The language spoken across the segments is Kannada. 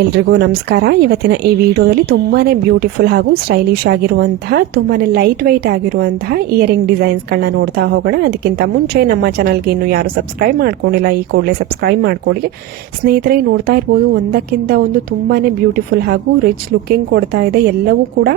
ಎಲ್ರಿಗೂ ನಮಸ್ಕಾರ. ಇವತ್ತಿನ ಈ ವಿಡಿಯೋದಲ್ಲಿ ತುಂಬಾನೇ ಬ್ಯೂಟಿಫುಲ್ ಹಾಗೂ ಸ್ಟೈಲಿಶ್ ಆಗಿರುವಂತಹ ತುಂಬಾನೇ ಲೈಟ್ ವೈಟ್ ಆಗಿರುವಂತಹ ಇಯರಿಂಗ್ ಡಿಸೈನ್ಸ್ ಗಳನ್ನ ನೋಡ್ತಾ ಹೋಗೋಣ. ಅದಕ್ಕಿಂತ ಮುಂಚೆ ನಮ್ಮ ಚಾನಲ್ಗೆ ಇನ್ನು ಯಾರು ಸಬ್ಸ್ಕ್ರೈಬ್ ಮಾಡ್ಕೊಂಡಿಲ್ಲ, ಈ ಕೂಡಲೇ ಸಬ್ಸ್ಕ್ರೈಬ್ ಮಾಡ್ಕೊಳ್ಳಿ. ಸ್ನೇಹಿತರೆ, ನೋಡ್ತಾ ಇರಬಹುದು ಒಂದಕ್ಕಿಂತ ಒಂದು ತುಂಬಾನೇ ಬ್ಯೂಟಿಫುಲ್ ಹಾಗೂ ರಿಚ್ ಲುಕಿಂಗ್ ಕೊಡ್ತಾ ಇದೆ. ಎಲ್ಲವೂ ಕೂಡ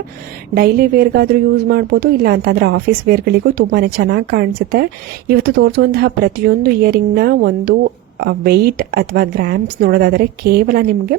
ಡೈಲಿ ವೇರ್ಗಾದ್ರೂ ಯೂಸ್ ಮಾಡಬಹುದು, ಇಲ್ಲ ಅಂತಂದ್ರೆ ಆಫೀಸ್ ವೇರ್ಗಳಿಗೂ ತುಂಬಾನೇ ಚೆನ್ನಾಗಿ ಕಾಣಿಸುತ್ತೆ. ಇವತ್ತು ತೋರಿಸುವಂತಹ ಪ್ರತಿಯೊಂದು ಇಯರಿಂಗ್ ನ ಒಂದು ವೆಯ್ಟ್ ಅಥವಾ ಗ್ರಾಮ್ಸ್ ನೋಡೋದಾದರೆ ಕೇವಲ ನಿಮಗೆ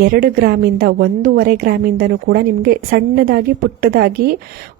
2 ಗ್ರಾಮಿಂದ 1.5 ಗ್ರಾಮಿಂದನೂ ಕೂಡ ನಿಮಗೆ ಸಣ್ಣದಾಗಿ ಪುಟ್ಟದಾಗಿ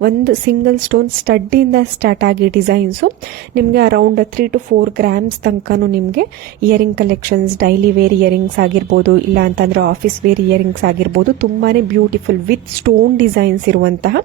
ಒಂದು ಸಿಂಗಲ್ ಸ್ಟೋನ್ ಸ್ಟಡ್ಡಿಂದ ಸ್ಟಾರ್ಟ್ ಆಗಿ ಡಿಸೈನ್ಸು ನಿಮಗೆ ಅರೌಂಡ್ 3 to 4 ಗ್ರಾಮ್ಸ್ ತನಕನೂ ನಿಮಗೆ earring collections, daily wear earrings ಆಗಿರ್ಬೋದು, ಇಲ್ಲ ಅಂತಂದ್ರೆ ಆಫೀಸ್ ವೇರ್ ಇಯರಿಂಗ್ಸ್ ಆಗಿರ್ಬೋದು, ತುಂಬಾನೇ ಬ್ಯೂಟಿಫುಲ್ ವಿತ್ ಸ್ಟೋನ್ ಡಿಸೈನ್ಸ್ ಇರುವಂತಹ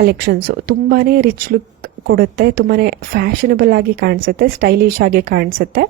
ಕಲೆಕ್ಷನ್ಸ್ ತುಂಬಾನೇ ರಿಚ್ ಲುಕ್ ಕೊಡುತ್ತೆ. ತುಂಬಾನೇ ಫ್ಯಾಷನಬಲ್ ಆಗಿ ಕಾಣಿಸುತ್ತೆ, ಸ್ಟೈಲಿಶ್ ಆಗಿ ಕಾಣಿಸುತ್ತೆ.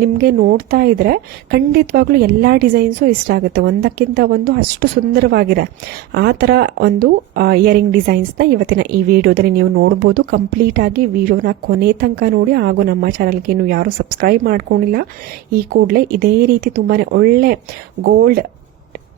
ನಿಮಗೆ ನೋಡ್ತಾ ಇದ್ರೆ ಖಂಡಿತವಾಗ್ಲೂ ಎಲ್ಲಾ ಡಿಸೈನ್ಸು ಇಷ್ಟ ಆಗುತ್ತೆ, ಒಂದಕ್ಕಿಂತ ಒಂದು ಅಷ್ಟು ಸುಂದರವಾಗಿದೆ. ಆ ತರ ಒಂದು ಇಯರಿಂಗ್ ಡಿಸೈನ್ಸ್ ನ ಇವತ್ತಿನ ಈ ವಿಡಿಯೋದಲ್ಲಿ ನೀವು ನೋಡಬಹುದು. ಕಂಪ್ಲೀಟ್ ಆಗಿ ವಿಡಿಯೋನ ಕೊನೆ ತನಕ ನೋಡಿ. ಹಾಗೂ ನಮ್ಮ ಚಾನಲ್ಗೆ ಇನ್ನು ಯಾರು ಸಬ್ಸ್ಕ್ರೈಬ್ ಮಾಡ್ಕೊಂಡಿಲ್ಲ, ಈ ಕೂಡಲೇ ಇದೇ ರೀತಿ ತುಂಬಾನೇ ಒಳ್ಳೆ ಗೋಲ್ಡ್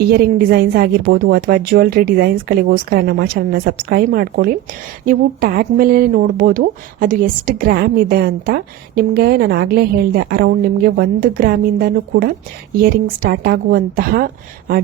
ಇಯರಿಂಗ್ ಡಿಸೈನ್ಸ್ ಆಗಿರ್ಬೋದು ಅಥವಾ ಜ್ಯುವೆಲ್ರಿ ಡಿಸೈನ್ಸ್ ಗಳಿಗೋಸ್ಕರ ನಮ್ಮ ಚಾನಲ್ನ ಸಬ್ಸ್ಕ್ರೈಬ್ ಮಾಡ್ಕೊಳ್ಳಿ. ನೀವು ಟ್ಯಾಗ್ ಮೇಲೆ ನೋಡ್ಬೋದು ಅದು ಎಷ್ಟು ಗ್ರಾಮ್ ಇದೆ ಅಂತ. ನಿಮಗೆ ನಾನು ಆಗಲೇ ಹೇಳಿದೆ, ಅರೌಂಡ್ ನಿಮಗೆ 1 ಗ್ರಾಮಿಂದನೂ ಕೂಡ ಇಯರಿಂಗ್ ಸ್ಟಾರ್ಟ್ ಆಗುವಂತಹ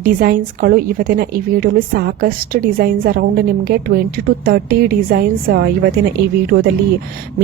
ಡಿಸೈನ್ಸ್ಗಳು ಇವತ್ತಿನ ಈ ವಿಡಿಯೋಲಿ ಸಾಕಷ್ಟು ಡಿಸೈನ್ಸ್, ಅರೌಂಡ್ ನಿಮಗೆ 20 to 30 ಡಿಸೈನ್ಸ್ ಇವತ್ತಿನ ಈ ವಿಡಿಯೋದಲ್ಲಿ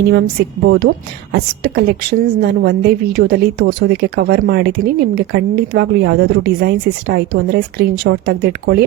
ಮಿನಿಮಮ್ ಸಿಗ್ಬೋದು. ಅಷ್ಟು ಕಲೆಕ್ಷನ್ಸ್ ನಾನು ಒಂದೇ ವಿಡಿಯೋದಲ್ಲಿ ತೋರಿಸೋದಕ್ಕೆ ಕವರ್ ಮಾಡಿದ್ದೀನಿ. ನಿಮಗೆ ಖಂಡಿತವಾಗ್ಲೂ ಯಾವುದಾದ್ರೂ ಡಿಸೈನ್ಸ್ ಇಷ್ಟ ಆಯಿತು ಅಂದರೆ ಸ್ಕ್ರೀನ್ ಶಾಟ್ ತೆಗೆದಿಟ್ಕೊಳ್ಳಿ.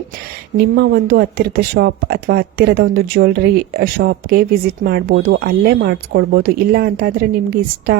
ನಿಮ್ಮ ಒಂದು ಹತ್ತಿರದ ಶಾಪ್ ಅಥವಾ ಹತ್ತಿರದ ಒಂದು ಜ್ಯುವೆಲ್ರಿ ಶಾಪ್ಗೆ ವಿಸಿಟ್ ಮಾಡ್ಬೋದು, ಅಲ್ಲೇ ಮಾಡಿಸ್ಕೊಳ್ಬೋದು. ಇಲ್ಲ ಅಂತಂದ್ರೆ ನಿಮ್ಗೆ ಇಷ್ಟ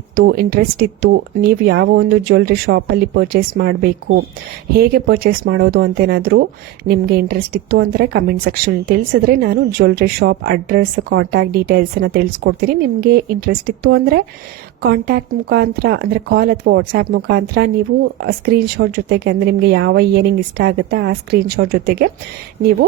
ಇತ್ತು, ಇಂಟ್ರೆಸ್ಟ್ ಇತ್ತು, ನೀವು ಯಾವ ಒಂದು ಜ್ಯುವೆಲ್ರಿ ಶಾಪ್ ಅಲ್ಲಿ ಪರ್ಚೇಸ್ ಮಾಡಬೇಕು, ಹೇಗೆ ಪರ್ಚೇಸ್ ಮಾಡೋದು ಅಂತ ಏನಾದರೂ ನಿಮ್ಗೆ ಇಂಟ್ರೆಸ್ಟ್ ಇತ್ತು ಅಂದ್ರೆ ಕಮೆಂಟ್ ಸೆಕ್ಷನ್ ತಿಳಿಸಿದ್ರೆ ನಾನು jewellery shop address, contact details ಅನ್ನ ತಿಳಿಸ್ಕೊಡ್ತೀನಿ. ನಿಮ್ಗೆ ಇಂಟ್ರೆಸ್ಟ್ ಇತ್ತು ಅಂದ್ರೆ ಕಾಂಟ್ಯಾಕ್ಟ್ ಮುಖಾಂತರ ಅಂದ್ರೆ ಕಾಲ್ ಅಥವಾ ವಾಟ್ಸ್ಆಪ್ ಮುಖಾಂತರ ನೀವು ಸ್ಕ್ರೀನ್ ಶಾಟ್ ಜೊತೆಗೆ, ಅಂದ್ರೆ ನಿಮ್ಗೆ ಯಾವ ಇಯರಿಂಗ್ ಇಷ್ಟ ಆಗುತ್ತೆ ಆ ಸ್ಕ್ರೀನ್ ಶಾಟ್ ಜೊತೆಗೆ ನೀವು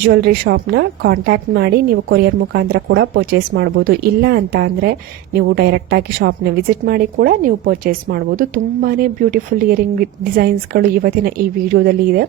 ಜ್ಯುವೆಲ್ರಿ ಶಾಪ್ನ ಕಾಂಟ್ಯಾಕ್ಟ್ ಮಾಡಿ ನೀವು ಕೊರಿಯರ್ ಮುಖಾಂತರ ಕೂಡ ಪರ್ಚೇಸ್ ಮಾಡಬಹುದು. ಇಲ್ಲ ಅಂತ ಅಂದ್ರೆ ನೀವು ಡೈರೆಕ್ಟ್ ಆಗಿ ಶಾಪ್ನ ವಿಸಿಟ್ ಮಾಡಿ ಕೂಡ ನೀವು ಪರ್ಚೇಸ್ ಮಾಡಬಹುದು. ತುಂಬಾನೇ ಬ್ಯೂಟಿಫುಲ್ ಇಯರಿಂಗ್ ಡಿಸೈನ್ಸ್ಗಳು ಇವತ್ತಿನ ಈ ವಿಡಿಯೋದಲ್ಲಿ ಇದೆ.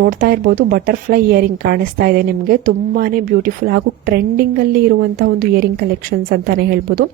ನೋಡ್ತಾ ಇರಬಹುದು ಬಟರ್ಫ್ಲೈ ಇಯರಿಂಗ್ ಕಾಣಿಸ್ತಾ ಇದೆ ನಿಮಗೆ. ತುಂಬಾನೇ ಬ್ಯೂಟಿಫುಲ್ ಹಾಗೂ ಟ್ರೆಂಡಿಂಗ್ ಅಲ್ಲಿ ಇರುವಂತಹ ಒಂದು ಇಯರಿಂಗ್ ಕಲೆಕ್ಷನ್ಸ್ ಅಂತಾನೆ ಹೇಳ್ಬೋದು.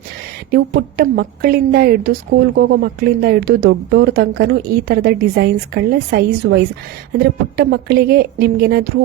ನೀವು ಪುಟ್ಟ ಮಕ್ಕಳಿಂದ ಹಿಡಿದು ಸ್ಕೂಲ್ಗೆ ಹೋಗೋ ಮಕ್ಕಳಿಂದ ಹಿಡಿದು ದೊಡ್ಡೋರ್ ತನಕನೂ ಈ ತರದ ಡಿಸೈನ್ಸ್ ಗಳನ್ನ ಸೈಜ್ ವೈಸ್, ಅಂದ್ರೆ ಪುಟ್ಟ ಮಕ್ಕಳಿಗೆ ನಿಮ್ಗೇನಾದ್ರೂ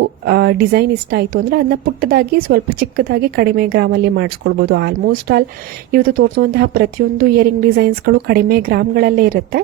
ಡಿಸೈನ್ ಇಷ್ಟ ಆಯ್ತು ಅಂದ್ರೆ ಅದನ್ನ ಪುಟ್ಟದಾಗಿ ಸ್ವಲ್ಪ ಚಿಕ್ಕದಾಗಿ ಕಡಿಮೆ ಗ್ರಾಮ್ ಅಲ್ಲಿ ಮಾಡಿಸ್ಕೊಳ್ಬಹುದು. ಆಲ್ಮೋಸ್ಟ್ ಆಲ್ ಇವತ್ತು ತೋರಿಸುವಂತಹ ಪ್ರತಿಯೊಂದು ಇಯರಿಂಗ್ ಡಿಸೈನ್ಸ್ ಗಳು ಕಡಿಮೆ ಗ್ರಾಮ್ಗಳಲ್ಲೇ ಇರುತ್ತೆ.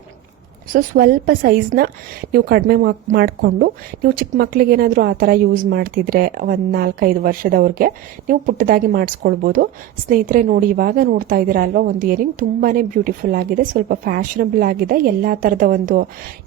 ಸೊ ಸ್ವಲ್ಪ ಸೈಜ್ನ ನೀವು ಕಡಿಮೆ ಮಾಡಿಕೊಂಡು ನೀವು ಚಿಕ್ಕ ಮಕ್ಕಳಿಗೆ ಏನಾದರೂ ಆ ಥರ ಯೂಸ್ ಮಾಡ್ತಿದ್ರೆ 1-4-5 ವರ್ಷದವ್ರಿಗೆ ನೀವು ಪುಟ್ಟದಾಗಿ ಮಾಡಿಸ್ಕೊಳ್ಬೋದು. ಸ್ನೇಹಿತರೆ ನೋಡಿ, ಇವಾಗ ನೋಡ್ತಾ ಇದ್ದೀರಾ ಅಲ್ವಾ ಒಂದು ಇಯರಿಂಗ್ ತುಂಬಾನೇ ಬ್ಯೂಟಿಫುಲ್ ಆಗಿದೆ, ಸ್ವಲ್ಪ ಫ್ಯಾಷನಬಲ್ ಆಗಿದೆ. ಎಲ್ಲ ಥರದ ಒಂದು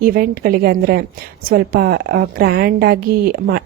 ಇವೆಂಟ್ಗಳಿಗೆ ಅಂದರೆ ಸ್ವಲ್ಪ ಗ್ರ್ಯಾಂಡ್ ಆಗಿ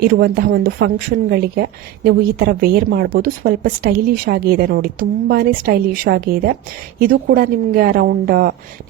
ಇರುವಂತಹ ಒಂದು ಫಂಕ್ಷನ್ಗಳಿಗೆ ನೀವು ಈ ಥರ ವೇರ್ ಮಾಡ್ಬೋದು. ಸ್ವಲ್ಪ ಸ್ಟೈಲಿಶ್ ಆಗಿ ಇದೆ ನೋಡಿ, ತುಂಬಾನೇ ಸ್ಟೈಲಿಶ್ ಆಗಿ ಇದೆ. ಇದು ಕೂಡ ನಿಮಗೆ ಅರೌಂಡ್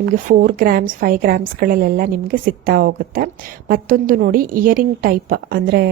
ನಿಮಗೆ 4 ಗ್ರಾಮ್ಸ್ 5 ಗ್ರಾಮ್ಸ್ ಗಳಲ್ಲೆಲ್ಲ ನಿಮ್ಗೆ ಸಿಗ್ತಾ ಹೋಗುತ್ತೆ. ಮತ್ತೊಂದು ನೋಡಿ ಇಯರಿಂಗ್ ಟೈಪ್, ಅಂದ್ರೆ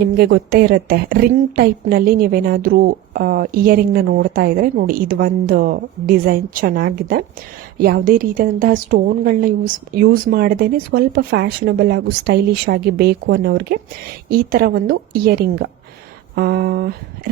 ನಿಮ್ಗೆ ಗೊತ್ತೇ ಇರುತ್ತೆ ರಿಂಗ್ ಟೈಪ್ ನಲ್ಲಿ ನೀವೇನಾದ್ರೂ ಇಯರಿಂಗ್ ನ ನೋಡ್ತಾ ಇದ್ರೆ ನೋಡಿ, ಇದು ಒಂದು ಡಿಸೈನ್ ಚೆನ್ನಾಗಿದೆ. ಯಾವುದೇ ರೀತಿಯಾದಂತಹ ಸ್ಟೋನ್ಗಳನ್ನ ಯೂಸ್ ಮಾಡದೇನೆ ಸ್ವಲ್ಪ ಫ್ಯಾಷನಬಲ್ ಹಾಗೂ ಸ್ಟೈಲಿಶ್ ಆಗಿ ಬೇಕು ಅನ್ನೋರಿಗೆ ಈ ತರ ಒಂದು ಇಯರಿಂಗ್,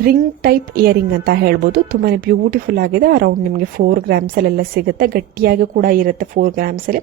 ರಿಂಗ್ ಟೈಪ್ ಇಯರಿಂಗ್ ಅಂತ ಹೇಳ್ಬೋದು. ತುಂಬಾನೇ ಬ್ಯೂಟಿಫುಲ್ ಆಗಿದೆ. ಅರೌಂಡ್ ನಿಮಗೆ 4 ಗ್ರಾಮ್ಸ್ ಅಲ್ಲೆಲ್ಲ ಸಿಗುತ್ತೆ. ಗಟ್ಟಿಯಾಗಿ ಕೂಡ ಇರುತ್ತೆ 4 ಗ್ರಾಮ್ಸ್ ಅಲ್ಲಿ.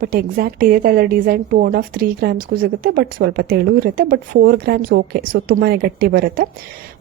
ಬಟ್ ಎಕ್ಸಾಕ್ಟ್ ಇದೇ ತರದ ಡಿಸೈನ್ 2.5-3 ಗ್ರಾಮ್ಸ್ಗೂ ಸಿಗುತ್ತೆ, ಬಟ್ ಸ್ವಲ್ಪ ತೆಳು ಇರುತ್ತೆ. ಬಟ್ 4 ಗ್ರಾಮ್ಸ್ ಓಕೆ, ಸೊ ತುಂಬಾನೇ ಗಟ್ಟಿ ಬರುತ್ತೆ.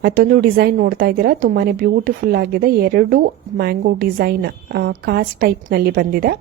ಮತ್ತೊಂದು ಡಿಸೈನ್ ನೋಡ್ತಾ ಇದ್ದೀರಾ, ತುಂಬಾನೇ ಬ್ಯೂಟಿಫುಲ್ ಆಗಿದೆ. 2 ಮ್ಯಾಂಗೋ ಡಿಸೈನ್ ಕಾಸ್ಟ್ ಟೈಪ್ ನಲ್ಲಿ ಬಂದಿದೆ.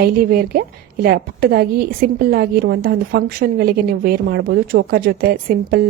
ಡೈಲಿ ವೇರ್ಗೆ ಇಲ್ಲ ಪುಟ್ಟದಾಗಿ ಸಿಂಪಲ್ ಆಗಿರುವಂತಹ ಒಂದು ಫಂಕ್ಷನ್ ಗಳಿಗೆ ನೀವು ವೇರ್ ಮಾಡಬಹುದು. ಚೋಕರ್ ಜೊತೆ ಸಿಂಪಲ್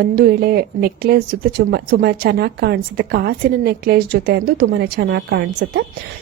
ಒಂದು ಎಳೆ ನೆಕ್ಲೆಸ್ ಜೊತೆ ತುಂಬಾ ಚೆನ್ನಾಗಿ ಕಾಣಿಸುತ್ತೆ. ಕಾಸಿನ ನೆಕ್ಲೆಸ್ ಜೊತೆ ಅಂತೂ ತುಂಬಾನೇ ಚೆನ್ನಾಗಿ ಕಾಣಿಸುತ್ತೆ.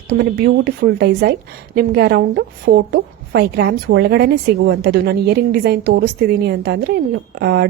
ತುಂಬಾನೇ ಬ್ಯೂಟಿಫುಲ್ ಡಿಸೈನ್. ನಿಮ್ಗೆ ಅರೌಂಡ್ 4 to 5 ಗ್ರಾಮ್ಸ್ ಒಳಗಡೆನೆ ಸಿಗುವಂಥದ್ದು. ನಾನು ಇಯರಿಂಗ್ ಡಿಸೈನ್ ತೋರಿಸ್ತಿದ್ದೀನಿ ಅಂತ ಅಂದ್ರೆ ನಿಮಗೆ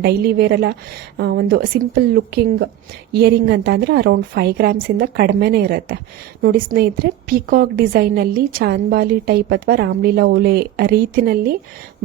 ಡೈಲಿ ವೇರ್ ಎಲ್ಲ ಒಂದು ಸಿಂಪಲ್ ಲುಕ್ಕಿಂಗ್ ಇಯರಿಂಗ್ ಅಂತ ಅಂದ್ರೆ ಅರೌಂಡ್ 5 ಗ್ರಾಮ್ಸ್ ಇಂದ ಕಡಿಮೆನೇ ಇರುತ್ತೆ. ನೋಡಿ ಸ್ನೇಹಿತರೆ, ಪೀಕಾಕ್ ಡಿಸೈನ್ ಅಲ್ಲಿ ಚಾಂದ್ಬಾಲಿ ಟೈಪ್ ಅಥವಾ ರಾಮ್ಲೀಲಾ ಓಲೆ ರೀತಿನಲ್ಲಿ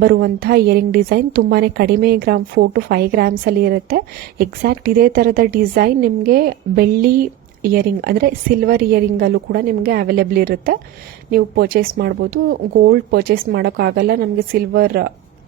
ಬರುವಂತಹ ಇಯರಿಂಗ್ ಡಿಸೈನ್ ತುಂಬಾನೇ ಕಡಿಮೆ ಗ್ರಾಮ್ 4 to 5 ಗ್ರಾಮ್ಸ್ ಅಲ್ಲಿ ಇರುತ್ತೆ. ಎಕ್ಸಾಕ್ಟ್ ಇದೇ ತರದ ಡಿಸೈನ್ ನಿಮ್ಗೆ ಬೆಳ್ಳಿ ಇಯರಿಂಗ್ ಅಂದ್ರೆ ಸಿಲ್ವರ್ ಇಯರಿಂಗ್ ಅಲ್ಲೂ ಕೂಡ ನಿಮಗೆ ಅವೈಲೇಬಲ್ ಇರುತ್ತೆ. ನೀವು ಪರ್ಚೇಸ್ ಮಾಡಬಹುದು. ಗೋಲ್ಡ್ ಪರ್ಚೇಸ್ ಮಾಡೋಕ್ಕಾಗಲ್ಲ, ನಮಗೆ ಸಿಲ್ವರ್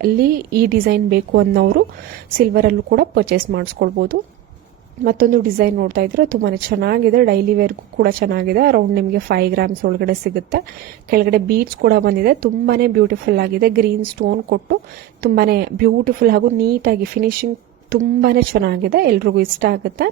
ಅಲ್ಲಿ ಈ ಡಿಸೈನ್ ಬೇಕು ಅನ್ನೋರು ಸಿಲ್ವರಲ್ಲೂ ಕೂಡ ಪರ್ಚೇಸ್ ಮಾಡಿಸ್ಕೊಳ್ಬೋದು. ಮತ್ತೊಂದು ಡಿಸೈನ್ ನೋಡ್ತಾ ಇದ್ರೆ ತುಂಬಾ ಚೆನ್ನಾಗಿದೆ, ಡೈಲಿ ವೇರ್ಗೂ ಕೂಡ ಚೆನ್ನಾಗಿದೆ. ಅರೌಂಡ್ ನಿಮಗೆ 5 ಗ್ರಾಮ್ಸ್ ಒಳಗಡೆ ಸಿಗುತ್ತೆ. ಕೆಳಗಡೆ ಬೀಡ್ಸ್ ಕೂಡ ಬಂದಿದೆ, ತುಂಬಾನೇ ಬ್ಯೂಟಿಫುಲ್ ಆಗಿದೆ. ಗ್ರೀನ್ ಸ್ಟೋನ್ ಕೊಟ್ಟು ತುಂಬಾನೇ ಬ್ಯೂಟಿಫುಲ್ ಹಾಗೂ ನೀಟಾಗಿ ಫಿನಿಶಿಂಗ್ ತುಂಬಾನೇ ಚೆನ್ನಾಗಿದೆ. ಎಲ್ರಿಗೂ ಇಷ್ಟ ಆಗುತ್ತೆ.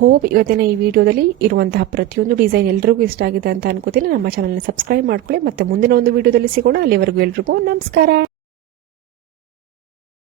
ಹೋಪ್ ಇವತ್ತಿನ ಈ ವಿಡಿಯೋದಲ್ಲಿ ಇರುವಂತಹ ಪ್ರತಿಯೊಂದು ಡಿಸೈನ್ ಎಲ್ರಿಗೂ ಇಷ್ಟ ಆಗಿದೆ ಅಂತ ಅನ್ಕೋತೀನಿ. ನಮ್ಮ ಚಾನಲ್ನ ಸಬ್ಸ್ಕ್ರೈಬ್ ಮಾಡ್ಕೊಳ್ಳಿ. ಮತ್ತೆ ಮುಂದಿನ ಒಂದು ವಿಡಿಯೋದಲ್ಲಿ ಸಿಗೋಣ. ಅಲ್ಲಿವರೆಗೂ ಎಲ್ರಿಗೂ ನಮಸ್ಕಾರ.